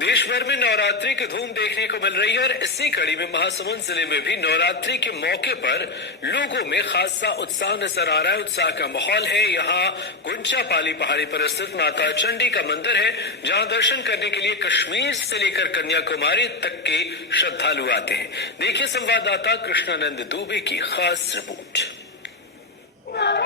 देश भर में नवरात्रि की धूम देखने को मिल रही है और इसी कड़ी में महासमुंद जिले में भी नवरात्रि के मौके पर लोगों में खासा उत्साह नजर आ रहा है। उत्साह का माहौल है। यहाँ गुंचापाली पहाड़ी पर स्थित माता चंडी का मंदिर है, जहाँ दर्शन करने के लिए कश्मीर से लेकर कन्याकुमारी तक के श्रद्धालु आते हैं। देखिए संवाददाता कृष्णानंद दुबे की खास रिपोर्ट।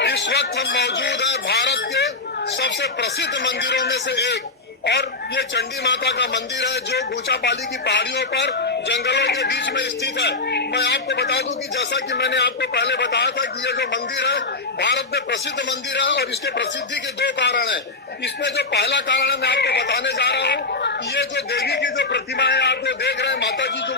इस वक्त हम मौजूद हैं भारत के सबसे प्रसिद्ध मंदिरों में से एक, और ये चंडी माता का मंदिर है जो गुंचापाली की पहाड़ियों पर जंगलों के बीच में स्थित है। मैं आपको बता दूं कि जैसा कि मैंने आपको पहले बताया था कि ये जो मंदिर है भारत में प्रसिद्ध मंदिर है और इसके प्रसिद्धि के दो कारण है। इसमें जो पहला कारण है मैं आपको बताने जा रहा हूँ कि ये जो देवी की जो प्रतिमा है आप जो देख रहे हैं, माता जी की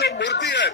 जो मूर्ति है,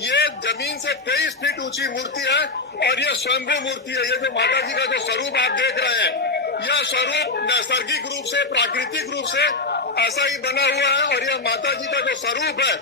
ये जमीन से 23 फीट ऊंची मूर्ति है और ये स्वयंभू मूर्ति है। ये जो माता जी का जो स्वरूप आप देख रहे हैं, यह स्वरूप नैसर्गिक रूप से, प्राकृतिक रूप से ऐसा ही बना हुआ है और यह माता जी का जो स्वरूप है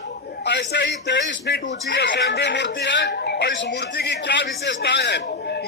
ऐसे ही 23 फीट ऊंची यह स्वयंभू मूर्ति है। और इस मूर्ति की क्या विशेषताएं हैं,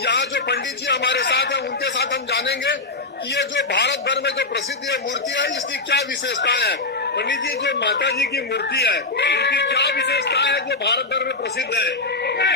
यहाँ जो पंडित जी हमारे साथ हैं उनके साथ हम जानेंगे कि ये जो भारत भर में जो प्रसिद्ध ये मूर्ति है इसकी क्या विशेषताएं हैं। पंडित जी, जो माता जी की मूर्ति है उनकी क्या विशेषताएं है जो भारत भर में प्रसिद्ध है?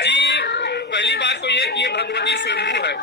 जी, पहली बात तो ये कि ये भगवती स्वयंभू है,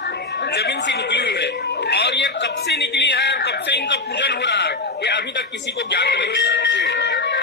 जमीन से निकली हुई है और ये कब से निकली है, कब से इनका पूजन हो रहा है ये अभी तक किसी को ज्ञात नहीं है।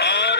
और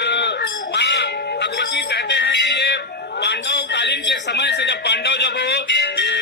माँ भगवती कहते हैं कि ये पांडव कालीन के समय से, जब पांडव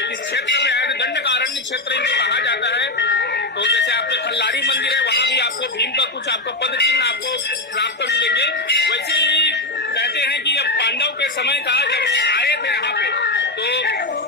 इस क्षेत्र में आए, दंडकारण्य क्षेत्र इनको कहा जाता है। तो जैसे आपके खल्लारी मंदिर है, वहाँ भी आपको भीम का कुछ आपका पद चिन्ह आपको प्राप्त मिलेंगे। वैसे ही कहते हैं कि जब पांडव के समय का जब आए थे यहाँ पे तो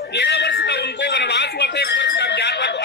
13 वर्ष का उनको वनवास हुआ था, 1 वर्ष का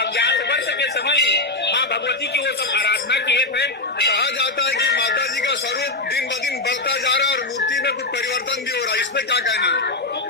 अज्ञात वर्ष के समय ही माँ भगवती की वो सब आराधना किए थे। कहा जाता है कि माता जी का स्वरूप दिन ब दिन बढ़ता जा रहा है और मूर्ति में कुछ परिवर्तन भी हो रहा है, इसमें क्या कहना है?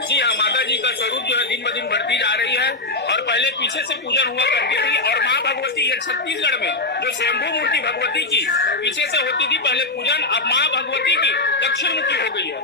जी हाँ, माता जी का स्वरूप जो है दिन ब दिन बढ़ती जा रही है और पहले पीछे से पूजन हुआ करती थी। और माँ भगवती ये छत्तीसगढ़ में जो स्वयंभू मूर्ति भगवती की पीछे से होती थी पहले पूजन, अब माँ भगवती की दक्षिण मुखी हो गई है।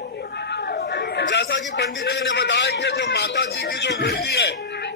जैसा कि पंडित जी ने बताया कि जो माता जी की जो मूर्ति है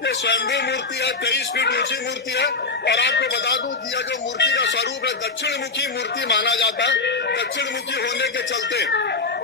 ये स्वयंभू मूर्ति है, 23 फीट ऊंची मूर्ति है। और आपको बता दूं कि यह जो मूर्ति का स्वरूप है दक्षिण मुखी मूर्ति माना जाता है। दक्षिण मुखी होने के चलते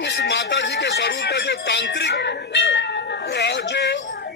इस माता जी के स्वरूप पर जो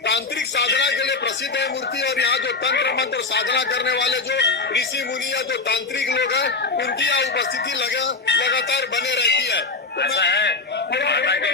तांत्रिक साधना के लिए प्रसिद्ध है मूर्ति, और यहाँ जो तंत्र मंत्र साधना करने वाले जो ऋषि मुनि या जो तांत्रिक लोग हैं उनकी यहाँ उपस्थिति लगातार बने रहती है। ऐसा है, माता के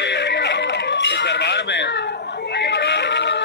इस दरबार में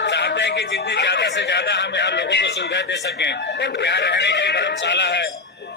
चाहते हैं कि जितनी ज्यादा से ज्यादा हम यहाँ लोगों को सुविधा दे सकें। यहाँ रहने के लिए धर्मशाला है,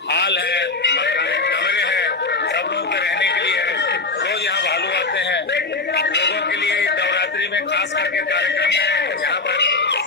हॉल है, कमरे हैं, सब लोगों के रहने के लिए है। रोज यहाँ भालू आते हैं लोगों के लिए। नवरात्रि में खास करके कार्यक्रम है, यहाँ पर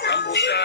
हम उसका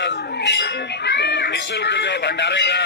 निःशुल्क जो भंडारे का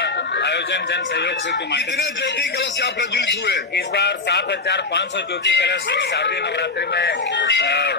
आयोजन जन सहयोग से। कितने ज्योति कलश यहाँ प्रज्वलित हुए? इस बार 7,500 ज्योति कलश शारदीय नवरात्रि में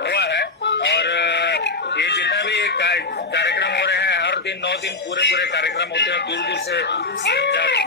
हुआ है। और ये जितना भी कार्यक्रम हो रहे हैं, हर दिन 9 दिन पूरे कार्यक्रम होते हैं। दूर दूर से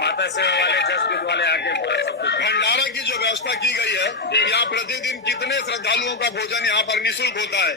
माता सेवा वाले, जसविद वाले आके पूरा सब कुछ। भंडारा की जो व्यवस्था की गई है, यहाँ प्रतिदिन कितने श्रद्धालुओं का भोजन यहाँ पर निःशुल्क होता है?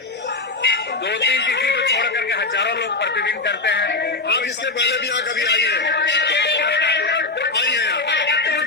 2-3 तिथि को छोड़ करके हजारों लोग प्रतिदिन करते हैं। आप इससे पहले भी यहाँ कभी आई है?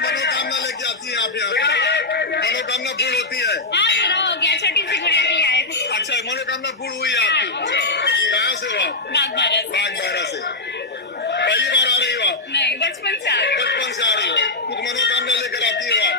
मनोकामना लेके आती है आप यहाँ? मनोकामना पूर्ण होती है? हो गया, छोटी सी गुड़िया के लिए आए थे। अच्छा, मनोकामना पूर्ण हुई है आपकी? कहाँ से हुआ? बागबाहरा से। पहली बार आ रही हो आप? नहीं, बचपन से आ रही हूँ। बचपन से आ रही हो? कुछ मनोकामना लेकर आती हो आप?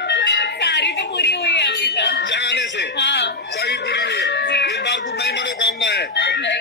सारी तो पूरी हुई है अभी तक। यहाँ आने से? हाँ। सभी पूरी हुई है? इस बार कुछ नई मनोकामना है? नहीं,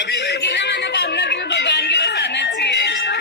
अभी नहीं। बिना मनोकामना के भगवान के पास आना चाहिए।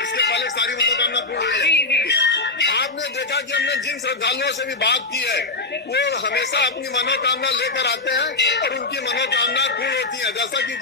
इसके पहले सारी मनोकामना पूर्ण हुई है? जी। आपने देखा कि हमने जिन श्रद्धालुओं से भी बात की है वो हमेशा अपनी मनोकामना लेकर आते हैं और उनकी मनोकामना पूर्ण होती है। जैसा कि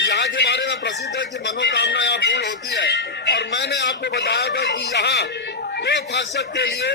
यहाँ के बारे में प्रसिद्ध है कि मनोकामना यहाँ पूर्ण होती है। और मैंने आपको बताया था कि यहाँ 2 खासियत के लिए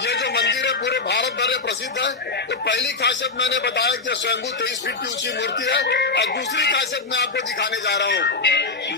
ये जो मंदिर है पूरे भारत भर में प्रसिद्ध है। तो पहली खासियत मैंने बताया कि स्वयंभू 23 फीट की ऊंची मूर्ति है। और दूसरी खासियत मैं आपको दिखाने जा रहा हूँ,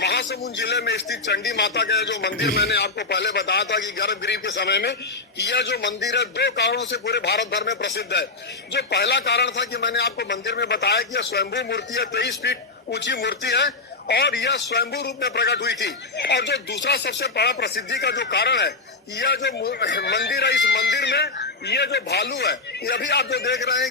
महासमुंद जिले में स्थित चंडी माता का जो मंदिर, मैंने आपको पहले बताया था कि गर्भगृह के समय में कि यह जो मंदिर है 2 कारणों से पूरे भारत भर में प्रसिद्ध है। जो पहला कारण था कि मैंने आपको मंदिर में बताया कि यह स्वयंभू मूर्ति है, 23 फीट ऊंची मूर्ति है और यह स्वयंभू रूप में प्रकट हुई थी। और जो दूसरा सबसे बड़ा प्रसिद्धि का जो कारण है, यह जो मंदिर है, इस मंदिर में ये जो भालू है, ये अभी आप जो देख रहे हैं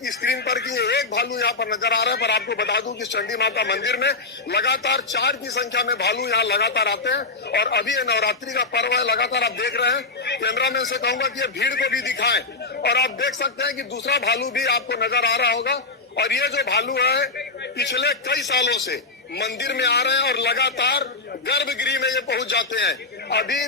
कि स्क्रीन पर कि ये एक भालू यहाँ पर नजर आ रहा है, पर आपको बता दूं कि चंडी माता मंदिर में लगातार 4 की संख्या में भालू यहाँ लगातार आते हैं। और अभी ये नवरात्रि का पर्व है, लगातार आप देख रहे हैं। कैमरामैन से कहूंगा कि ये भीड़ को भी दिखाएं, और आप देख सकते हैं कि दूसरा भालू भी आपको नजर आ रहा होगा। और ये जो भालू है पिछले कई सालों से मंदिर में आ रहे हैं और लगातार गर्भगृह में ये पहुंच जाते हैं। अभी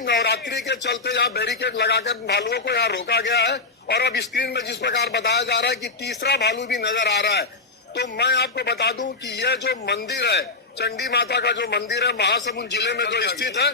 नवरात्रि के चलते यहाँ बैरिकेड लगाकर भालुओं को यहाँ रोका गया है, और अब स्क्रीन में जिस प्रकार बताया जा रहा है कि तीसरा भालू भी नजर आ रहा है। तो मैं आपको बता दूं कि यह जो मंदिर है, चंडी माता का जो मंदिर है, महासमुंद जिले में जो स्थित है,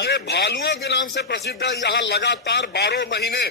ये भालुओं के नाम से प्रसिद्ध है। यहाँ लगातार 12 महीने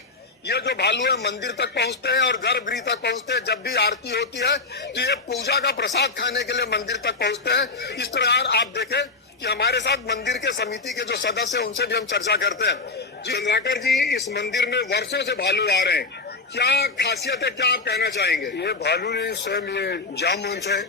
ये जो भालू है मंदिर तक पहुंचते हैं और गर्भगृह तक पहुंचते हैं। जब भी आरती होती है तो ये पूजा का प्रसाद खाने के लिए मंदिर तक पहुंचते हैं। इस तरह आप देखें कि हमारे साथ मंदिर के समिति के जो सदस्य हैं उनसे भी हम चर्चा करते हैं। चंद्राकर जी, इस मंदिर में वर्षों से भालू आ रहे हैं, क्या खासियत है, क्या आप कहना चाहेंगे? ये भालू ने स्वयं ये जामवंत है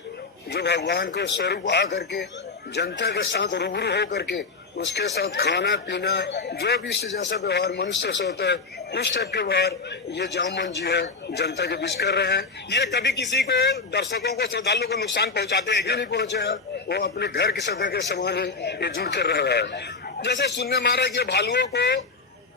जो भगवान को स्वरूप आ करके जनता के साथ रूबरू हो करके उसके साथ खाना पीना जो भी इससे जैसा व्यवहार मनुष्य से होता है उस टाइप के व्यवहार ये जामवंत जी है जनता के बीच कर रहे हैं। ये कभी किसी को, दर्शकों को, श्रद्धालुओं को नुकसान पहुंचाते हैं? ये नहीं पहुंचा, वो अपने घर के सदस्य के समान है, ये जुड़ कर रहा है। जैसे सुनने में आ रहा है कि भालुओं को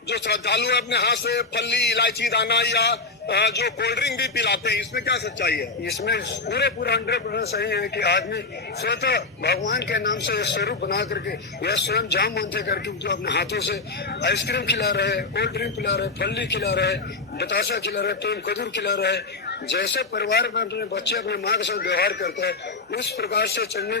जो श्रद्धालु है अपने हाथ से फली, इलायची दाना या जो कोल्ड ड्रिंक भी पिलाते हैं, इसमें क्या सच्चाई है? इसमें पूरा 100% सही है कि आदमी स्वतः भगवान के नाम से स्वरूप बना करके यह स्वयं जामवंत करके जो अपने हाथों से आइसक्रीम खिला रहे हैं, कोल्ड ड्रिंक पिला रहे हैं, फली खिला रहे हैं, बतासा खिला रहे हैं, प्रेम खजूर खिला रहे हैं। जैसे परिवार में अपने बच्चे अपने माँ के साथ व्यवहार करते हैं उस प्रकार से चंडी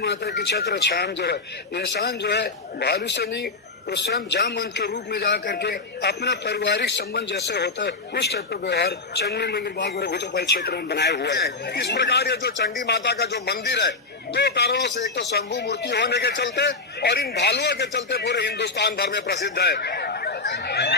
माता की छत्र छाया जो है, इंसान जो है भालू से नहीं, वो स्वयं जामवंत के रूप में जा करके अपना पारिवारिक संबंध जैसे होता है उस टाइप का व्यवहार चंडी मंदिर बाग और भूतपाल क्षेत्र में बनाया हुआ है। इस प्रकार ये जो चंडी माता का जो मंदिर है, 2 कारणों से, एक तो शंभू मूर्ति होने के चलते और इन भालुओं के चलते पूरे हिंदुस्तान भर में प्रसिद्ध है।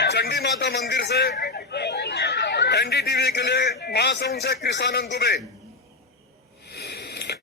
चंडी माता मंदिर से NDTV के लिए महासमुंद से कृष्णानंद दुबे।